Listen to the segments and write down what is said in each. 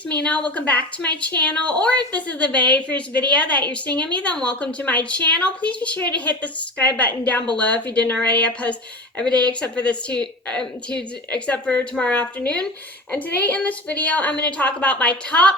it's Mena. Welcome back to my channel, or if this is the very first video that you're seeing of me, then welcome to my channel. Please be sure to hit the subscribe button down below if you didn't already. I post every day except for except for tomorrow afternoon. And today in this video, I'm going to talk about my top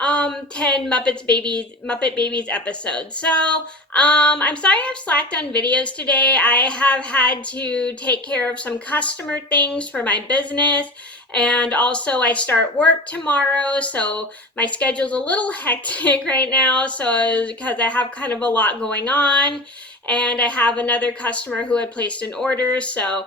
10 Muppet Babies episodes. So I'm sorry I've slacked on videos today. I have had to take care of some customer things for my business, and also I start work tomorrow, so my schedule's a little hectic right now, so because I have kind of a lot going on, and I have another customer who had placed an order, so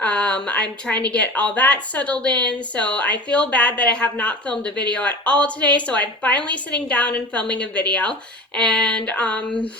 I'm trying to get all that settled in. So I feel bad that I have not filmed a video at all today. So I'm finally sitting down and filming a video. And I'm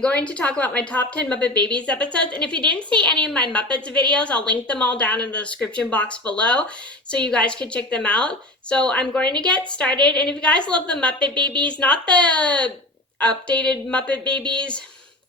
going to talk about my top 10 Muppet Babies episodes. And if you didn't see any of my Muppets videos, I'll link them all down in the description box below, so you guys can check them out. So I'm going to get started. And if you guys love the Muppet Babies, not the updated Muppet Babies,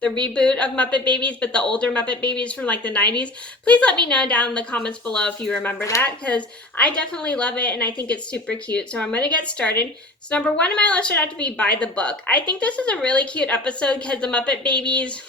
the reboot of Muppet Babies, but the older Muppet Babies from like the 90s, please let me know down in the comments below if you remember that, because I definitely love it and I think it's super cute. So I'm going to get started. So number one on my list should have to be By the Book. I think this is a really cute episode because the Muppet Babies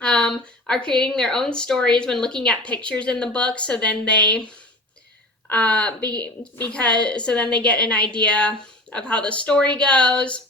are creating their own stories when looking at pictures in the book. So then they then they get an idea of how the story goes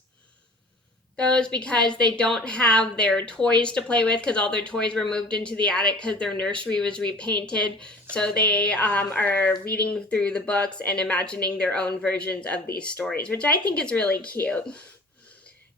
because they don't have their toys to play with, because all their toys were moved into the attic because their nursery was repainted. So they are reading through the books and imagining their own versions of these stories, which I think is really cute.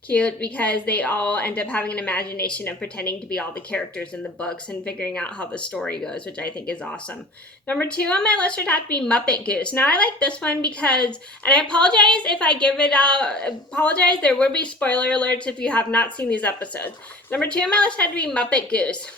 Cute because they all end up having an imagination of pretending to be all the characters in the books and figuring out how the story goes, which I think is awesome. Number two on my list would have to be Muppet Goose. Now I like this one because, and I apologize if I give it out, there will be spoiler alerts if you have not seen these episodes. Number two on my list had to be Muppet Goose.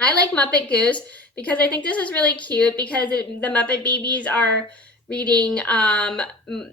I like Muppet Goose because I think this is really cute because the Muppet Babies are reading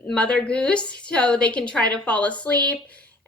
Mother Goose so they can try to fall asleep.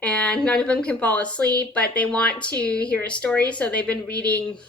And none of them can fall asleep, but they want to hear a story, so they've been reading.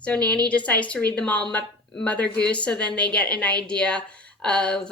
So Nanny decides to read them all Mother Goose, so then they get an idea of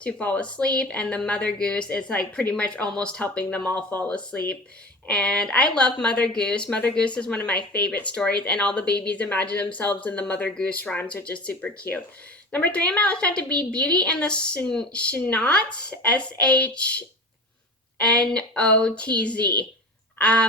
to fall asleep, and the Mother Goose is like pretty much almost helping them all fall asleep. And I love Mother Goose. Mother Goose is one of my favorite stories, and all the babies imagine themselves in the Mother Goose rhymes, which is super cute. Number three on my list had to be Beauty and the Shnotz, Snotz.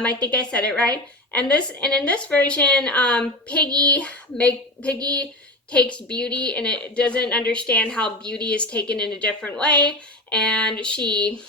I think I said it right. And in this version, Piggy takes Beauty, and it doesn't understand how Beauty is taken in a different way, and she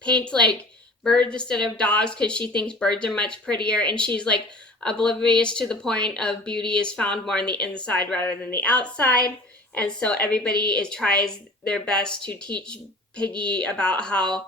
paints like birds instead of dogs because she thinks birds are much prettier, and she's like oblivious to the point of Beauty is found more on the inside rather than the outside. And so everybody tries their best to teach Piggy about how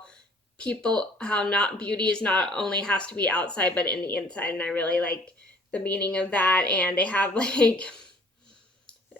beauty is not only has to be outside but in the inside, and I really like the meaning of that. And they have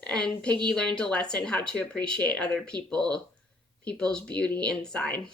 and Piggy learns a lesson how to appreciate other people's beauty inside.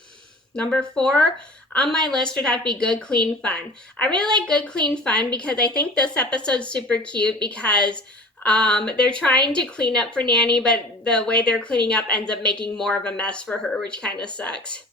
Number four on my list would have to be Good Clean Fun. I really like Good Clean Fun because I think this episode's super cute because they're trying to clean up for Nanny, but the way they're cleaning up ends up making more of a mess for her, which kind of sucks.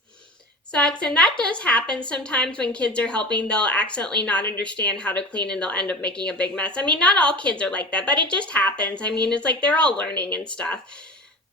And that does happen sometimes when kids are helping. They'll accidentally not understand how to clean and they'll end up making a big mess. I mean, not all kids are like that, but it just happens. I mean, it's like they're all learning and stuff.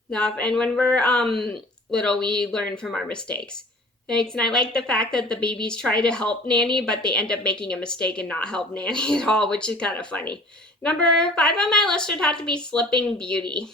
And when we're little, we learn from our mistakes. Thanks. And I like the fact that the babies try to help Nanny, but they end up making a mistake and not help Nanny at all, which is kind of funny. Number five on my list would have to be Slipping Beauty.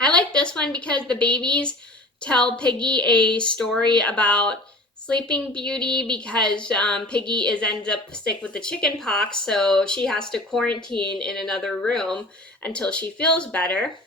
I like this one because the babies tell Piggy a story about Sleeping Beauty because Piggy ends up sick with the chicken pox, so she has to quarantine in another room until she feels better.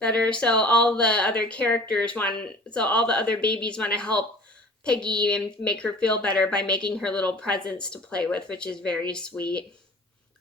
So all the other babies want to help Piggy and make her feel better by making her little presents to play with, which is very sweet.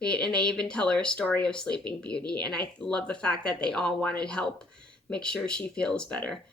And they even tell her a story of Sleeping Beauty, and I love the fact that they all want to help make sure she feels better,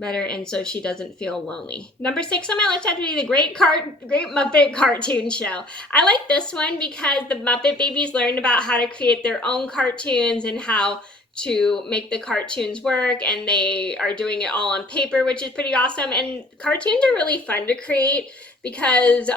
and so she doesn't feel lonely. Number six on my list had to be the Great Muppet Cartoon Show. I like this one because the Muppet Babies learned about how to create their own cartoons and how to make the cartoons work, and they are doing it all on paper, which is pretty awesome. And cartoons are really fun to create because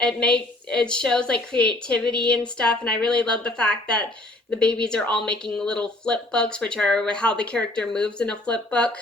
it shows like creativity and stuff. And I really love the fact that the babies are all making little flip books, which are how the character moves in a flip book.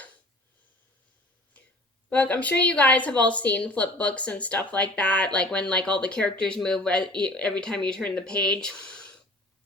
Look, I'm sure you guys have all seen flip books and stuff like that, like when like all the characters move every time you turn the page.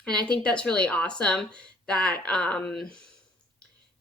And I think that's really awesome that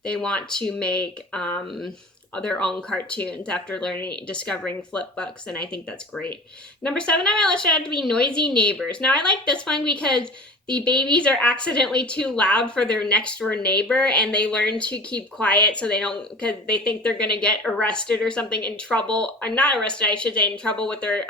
they want to make their own cartoons after discovering flip books, and I think that's great. Number 7 on my list had to be Noisey Neighbors. Now I like this one because the babies are accidentally too loud for their next door neighbor, and they learn to keep quiet so they don't, because they think they're going to get arrested or something, in trouble, not arrested, I should say, in trouble with their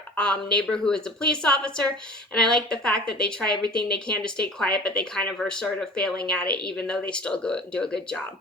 neighbor who is a police officer. And I like the fact that they try everything they can to stay quiet, but they kind of are sort of failing at it, even though they still do a good job.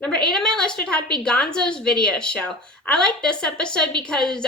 Number 8 on my list would have to be Gonzo's Video Show. I like this episode because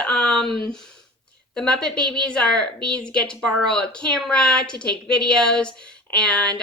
the Muppet Babies get to borrow a camera to take videos, and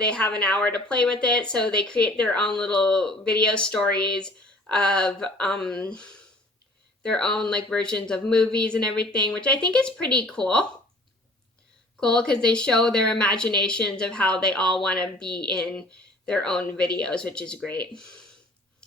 they have an hour to play with it, so they create their own little video stories of their own like versions of movies and everything, which I think is pretty cool. Cool, because they show their imaginations of how they all want to be in their own videos, which is great.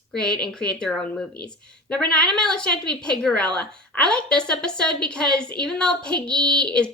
Great, and create their own movies. Number 9 on my list had to be Pigorella. I like this episode because even though Piggy is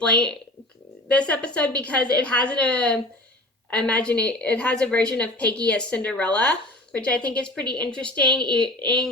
this episode because it has it has a version of Piggy as Cinderella, which I think is pretty interesting.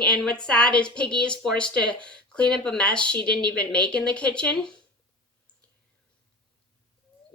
And what's sad is Piggy is forced to clean up a mess she didn't even make in the kitchen,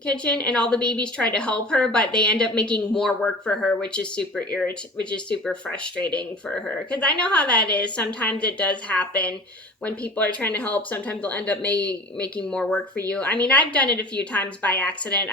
and all the babies try to help her, but they end up making more work for her, which is super frustrating for her, because I know how that is. Sometimes it does happen when people are trying to help. Sometimes they'll end up making more work for you. I mean, I've done it a few times by accident.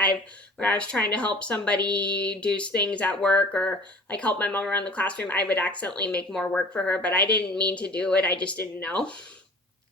When I was trying to help somebody do things at work, or like help my mom around the classroom, I would accidentally make more work for her, but I didn't mean to do it. I just didn't know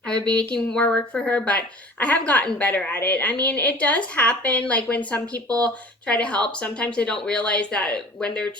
I would be making more work for her, but I have gotten better at it. I mean, it does happen, like when some people try to help, sometimes they don't realize that when they're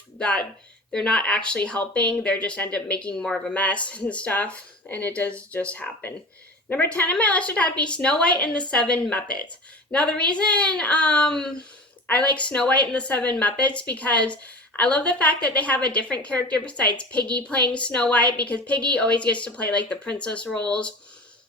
not actually helping, they just end up making more of a mess and stuff, and it does just happen. Number 10 on my list would have to be Snow White and the 7 Muppets. Now, the reason I like Snow White and the 7 Muppets because I love the fact that they have a different character besides Piggy playing Snow White, because Piggy always gets to play like the princess roles,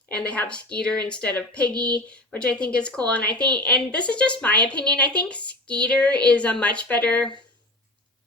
and they have Skeeter instead of Piggy, which I think is cool. And this is just my opinion, I think Skeeter is a much better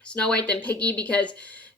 Snow White than Piggy, because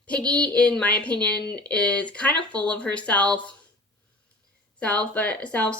Piggy, in my opinion, is kind of full of herself. So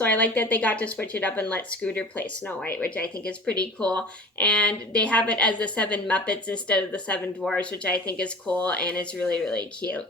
I like that they got to switch it up and let Scooter play Snow White, which I think is pretty cool. And they have it as the 7 Muppets instead of the 7 Dwarves, which I think is cool, and it's really, really cute.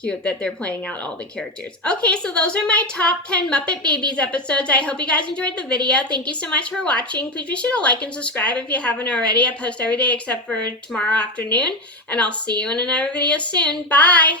Cute that they're playing out all the characters. Okay, so those are my top 10 Muppet Babies episodes. I hope you guys enjoyed the video. Thank you so much for watching. Please be sure to like and subscribe if you haven't already. I post every day except for tomorrow afternoon, and I'll see you in another video soon. Bye!